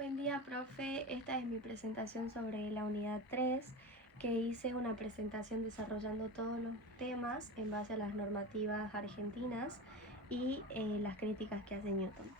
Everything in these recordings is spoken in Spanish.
Buen día, profe. Esta es mi presentación sobre la unidad 3, que hice una presentación desarrollando todos los temas en base a las normativas argentinas y las críticas que hace Newton.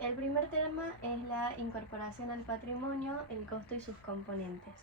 El primer tema es la incorporación al patrimonio, el costo y sus componentes.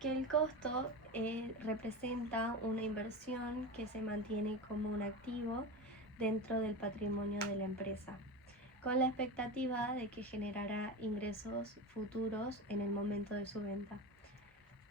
Que el costo representa una inversión que se mantiene como un activo dentro del patrimonio de la empresa, con la expectativa de que generará ingresos futuros en el momento de su venta.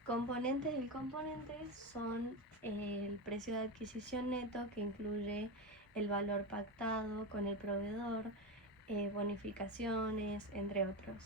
Componentes del componente son el precio de adquisición neto, que incluye el valor pactado con el proveedor, bonificaciones, entre otros.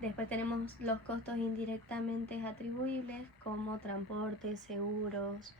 Después tenemos los costos indirectamente atribuibles, como transporte, seguros,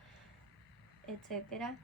etc.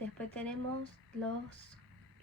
Después tenemos los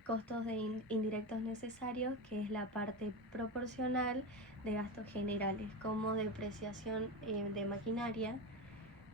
costos indirectos necesarios, que es la parte proporcional de gastos generales, como depreciación de maquinaria.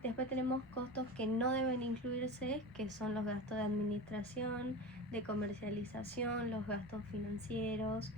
Después tenemos costos que no deben incluirse, que son los gastos de administración, de comercialización, los gastos financieros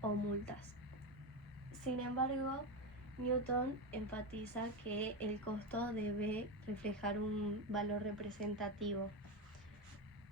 o multas. Sin embargo, Newton enfatiza que el costo debe reflejar un valor representativo.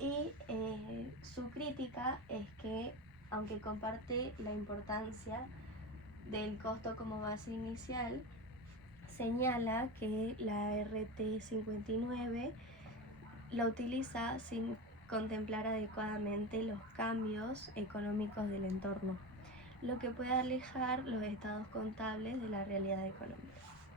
Y su crítica es que, aunque comparte la importancia del costo como base inicial, señala que la RT 59 la utiliza sin contemplar adecuadamente los cambios económicos del entorno, lo que puede alejar los estados contables de la realidad económica.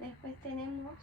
Después tenemos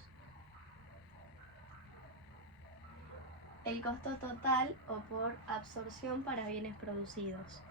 el costo total o por absorción para bienes producidos,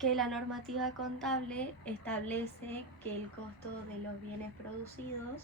que la normativa contable establece que el costo de los bienes producidos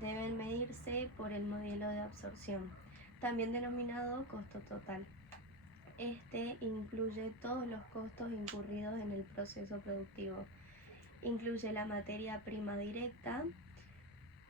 deben medirse por el modelo de absorción, también denominado costo total. Este incluye todos los costos incurridos en el proceso productivo. Incluye la materia prima directa,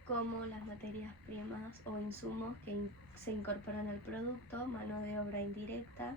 como las materias primas o insumos que se incorporan al producto, mano de obra indirecta,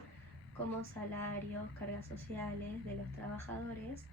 como salarios, cargas sociales de los trabajadores.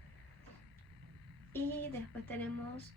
Y después tenemos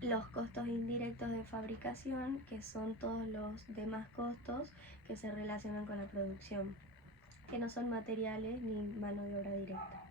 los costos indirectos de fabricación, que son todos los demás costos que se relacionan con la producción, que no son materiales ni mano de obra directa.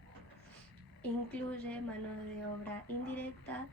Incluye mano de obra indirecta,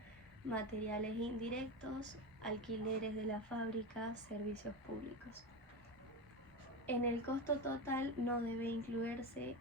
materiales indirectos, alquileres de la fábrica, servicios públicos. En el costo total no debe incluirse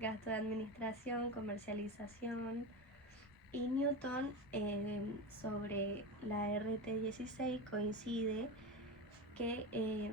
gasto de administración, comercialización, y Newton sobre la RT 16 coincide que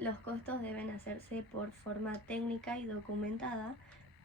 los costos deben hacerse por forma técnica y documentada,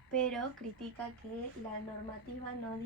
pero critica que la normativa no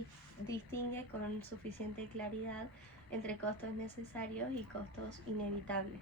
distingue con suficiente claridad entre costos necesarios y costos inevitables,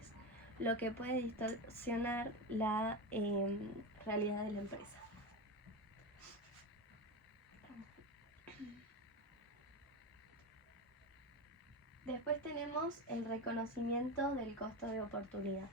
lo que puede distorsionar la realidad de la empresa. Después tenemos el reconocimiento del costo de oportunidad,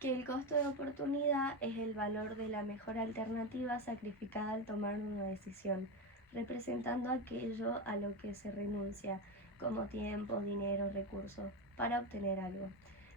que el costo de oportunidad es el valor de la mejor alternativa sacrificada al tomar una decisión, representando aquello a lo que se renuncia, como tiempo, dinero, recursos, para obtener algo.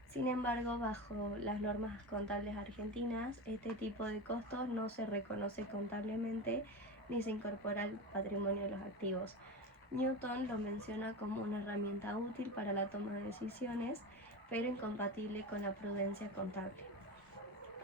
Sin embargo, bajo las normas contables argentinas, este tipo de costos no se reconoce contablemente ni se incorpora al patrimonio de los activos. Newton lo menciona como una herramienta útil para la toma de decisiones, pero incompatible con la prudencia contable.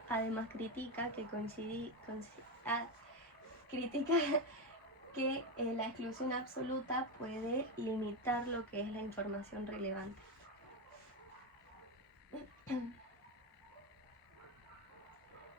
Además critica que la exclusión absoluta puede limitar lo que es la información relevante.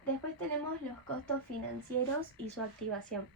Después tenemos los costos financieros y su activación,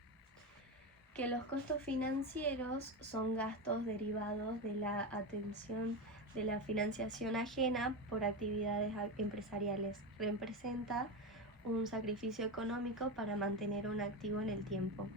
que los costos financieros son gastos derivados de la atención de la financiación ajena por actividades empresariales. Representa un sacrificio económico para mantener un activo en el tiempo.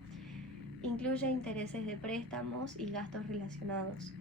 Incluye intereses de préstamos y gastos relacionados.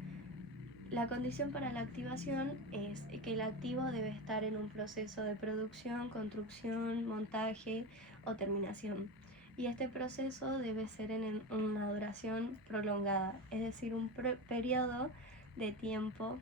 La condición para la activación es que el activo debe estar en un proceso de producción, construcción, montaje o terminación. Y este proceso debe ser en una duración prolongada, es decir, un periodo de tiempo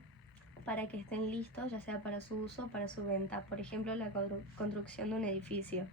para que estén listos, ya sea para su uso o para su venta. Por ejemplo, la construcción de un edificio.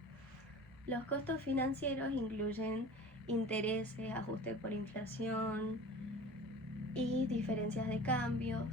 Los costos financieros incluyen intereses, ajuste por inflación y diferencias de cambios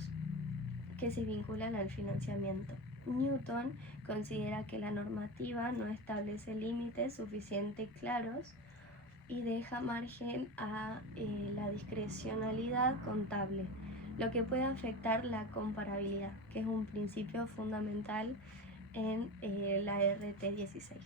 que se vinculan al financiamiento. Newton considera que la normativa no establece límites suficientemente claros y deja margen a la discrecionalidad contable, lo que puede afectar la comparabilidad, que es un principio fundamental en la RT 16.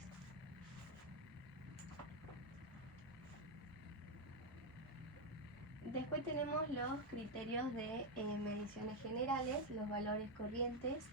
Después tenemos los criterios de mediciones generales, los valores corrientes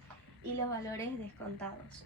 y los valores descontados.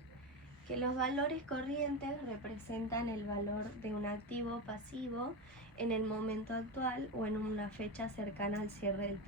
Que los valores corrientes representan el valor de un activo pasivo en el momento actual o en una fecha cercana al cierre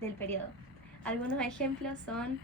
del periodo. Algunos ejemplos son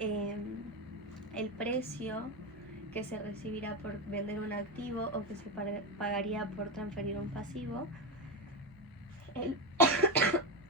el precio que se recibirá por vender un activo o que se pagaría por transferir un pasivo,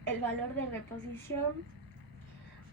el valor de reposición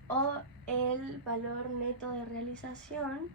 o el valor neto de realización,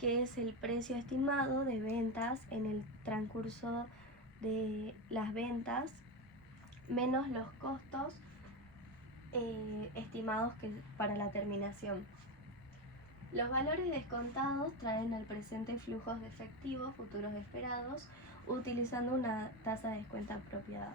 que es el precio estimado de ventas en el transcurso de las ventas menos los costos estimados para la terminación. Los valores descontados traen al presente flujos de efectivo futuros esperados utilizando una tasa de descuento apropiada.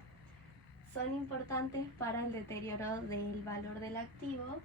Son importantes para el deterioro del valor del activo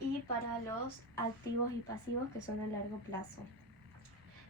y para los activos y pasivos que son a largo plazo.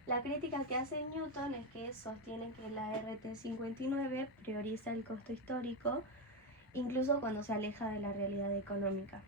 La crítica que hace Newton es que sostiene que la RT 59 prioriza el costo histórico incluso cuando se aleja de la realidad económica.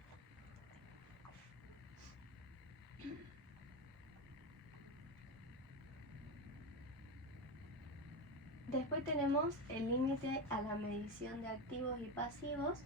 Después tenemos el límite a la medición de activos y pasivos,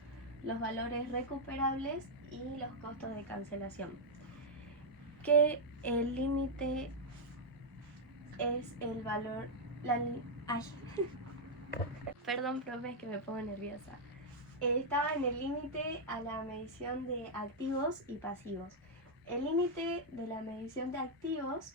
los valores recuperables y los costos de cancelación. Que el límite es el valor... Perdón, profe, es que me pongo nerviosa. Estaba en el límite a la medición de activos y pasivos. El límite de la medición de activos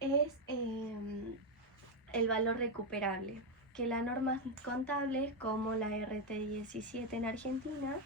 es el valor recuperable, que las normas contables como la RT 17 en Argentina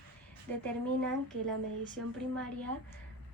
determinan que la medición primaria,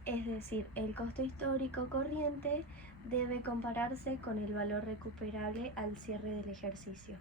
es decir, el costo histórico corriente, debe compararse con el valor recuperable al cierre del ejercicio.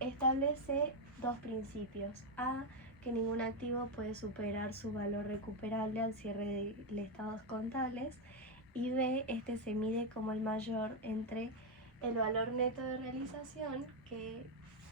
Establece dos principios. A, que ningún activo puede superar su valor recuperable al cierre de estados contables. Y B, este se mide como el mayor entre el valor neto de realización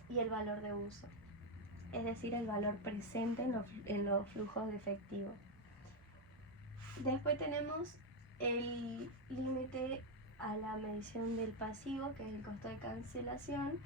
y el valor de uso, es decir, el valor presente en los flujos de efectivo. Después tenemos el límite a la medición del pasivo, que es el costo de cancelación,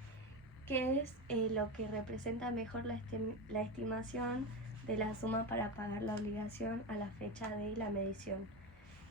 que es lo que representa mejor la estimación de la suma para pagar la obligación a la fecha de la medición.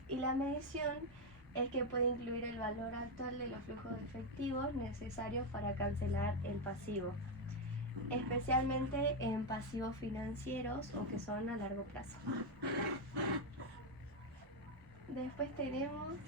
Y la medición es que puede incluir el valor actual de los flujos de efectivos necesarios para cancelar el pasivo, especialmente en pasivos financieros o que son a largo plazo. Después tenemos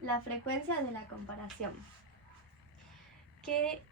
la frecuencia de la comparación, que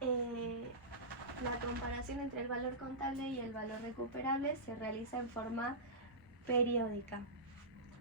la comparación entre el valor contable y el valor recuperable se realiza en forma periódica.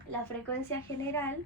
La frecuencia general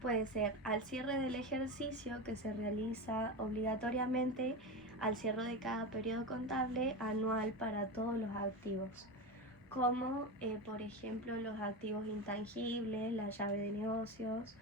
puede ser al cierre del ejercicio, que se realiza obligatoriamente al cierre de cada periodo contable anual para todos los activos, como por ejemplo los activos intangibles, la llave de negocios.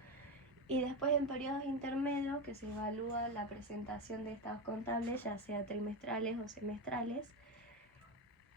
Y después en periodos intermedios, que se evalúa la presentación de estados contables, ya sea trimestrales o semestrales,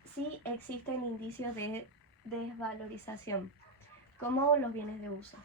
si existen indicios de desvalorización. como los bienes de uso.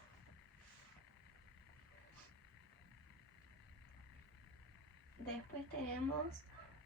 Después tenemos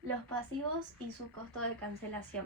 los pasivos y su costo de cancelación.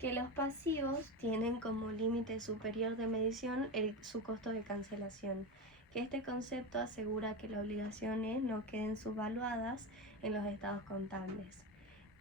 Que los pasivos tienen como límite superior de medición su costo de cancelación. Que este concepto asegura que las obligaciones no queden subvaluadas en los estados contables.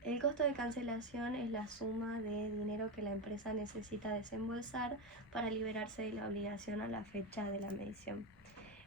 El costo de cancelación es la suma de dinero que la empresa necesita desembolsar para liberarse de la obligación a la fecha de la medición.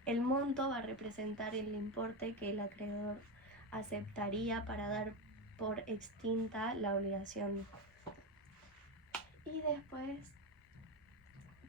El monto va a representar el importe que el acreedor aceptaría para dar por extinta la obligación. Y después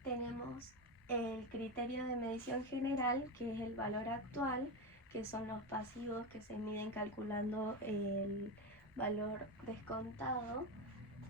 tenemos el criterio de medición general, que es el valor actual, que son los pasivos que se miden calculando el valor descontado,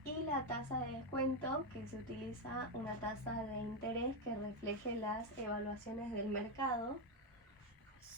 y la tasa de descuento, que se utiliza una tasa de interés que refleje las evaluaciones del mercado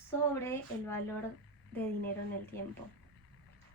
sobre el valor de dinero en el tiempo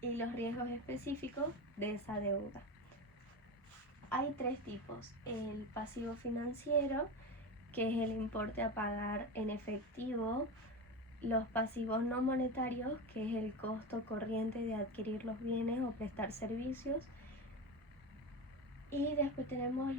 y los riesgos específicos de esa deuda. Hay tres tipos: el pasivo financiero, que es el importe a pagar en efectivo; los pasivos no monetarios, que es el costo corriente de adquirir los bienes o prestar servicios; y después tenemos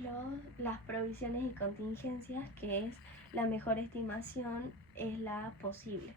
las provisiones y contingencias, que es la mejor estimación es la posible.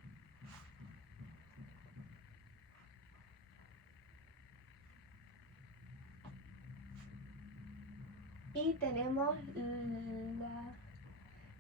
Y tenemos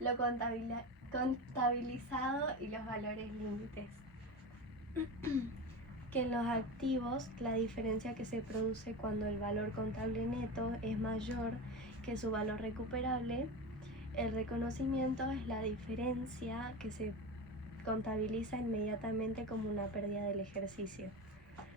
lo contabilizado y los valores límites. Que en los activos, la diferencia que se produce cuando el valor contable neto es mayor que su valor recuperable. El reconocimiento es la diferencia que se contabiliza inmediatamente como una pérdida del ejercicio.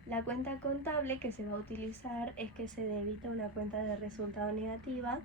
La cuenta contable que se va a utilizar es que se debita una cuenta de resultado negativa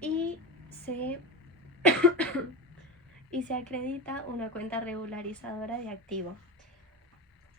y se acredita una cuenta regularizadora de activo.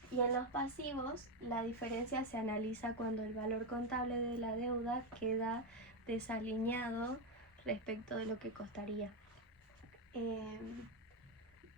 Y en los pasivos, la diferencia se analiza cuando el valor contable de la deuda queda desalineado respecto de lo que costaría.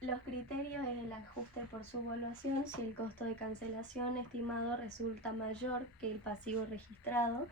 Los criterios es el ajuste por subvaluación. Si el costo de cancelación estimado resulta mayor que el pasivo registrado,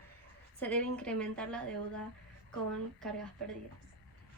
se debe incrementar la deuda con cargas perdidas.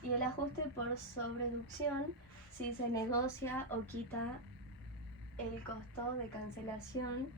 Y el ajuste por sobreducción, si se negocia o quita el costo de cancelación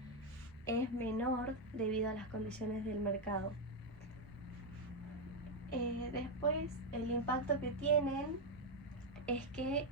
es menor debido a las condiciones del mercado. Después, el impacto que tienen es que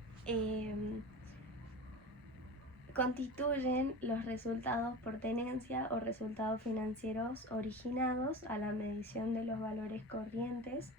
constituyen los resultados por tenencia o resultados financieros originados a la medición de los valores corrientes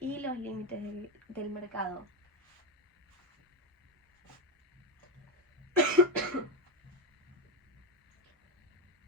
y los límites del mercado.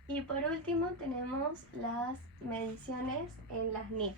Y por último tenemos las mediciones en las NIF,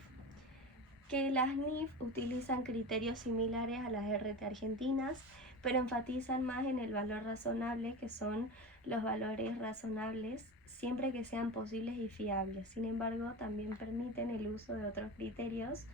que las NIF utilizan criterios similares a las RT argentinas, pero enfatizan más en el valor razonable, que son los valores razonables siempre que sean posibles y fiables. Sin embargo, también permiten el uso de otros criterios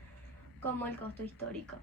como el costo histórico.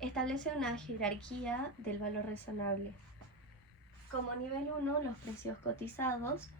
Establece una jerarquía del valor razonable. Como nivel 1, los precios cotizados,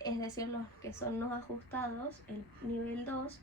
es decir, los que son no ajustados. El nivel 2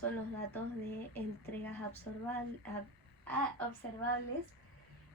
son los datos de entregas observables,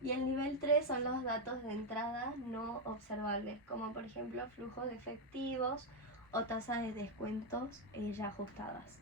y el nivel 3 son los datos de entrada no observables, como por ejemplo flujos de efectivos o tasas de descuentos ya ajustadas.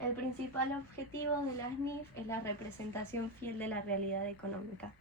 El principal objetivo de las NIF es la representación fiel de la realidad económica.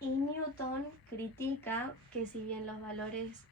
Y Newton critica que si bien los valores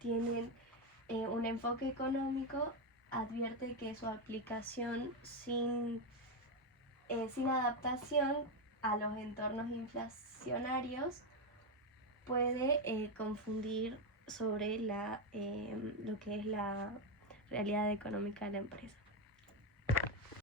tienen un enfoque económico, advierte que su aplicación sin adaptación a los entornos inflacionarios puede confundir sobre lo que es la realidad económica de la empresa.